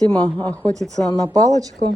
Сима охотится на палочку,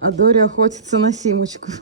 а Дори охотится на Симочку.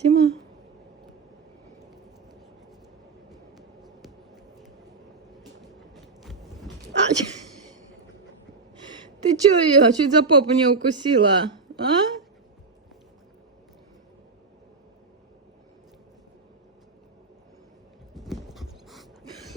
Сима. Ай! Ты чё ее чуть за попу не укусила, а?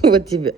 Вот тебе.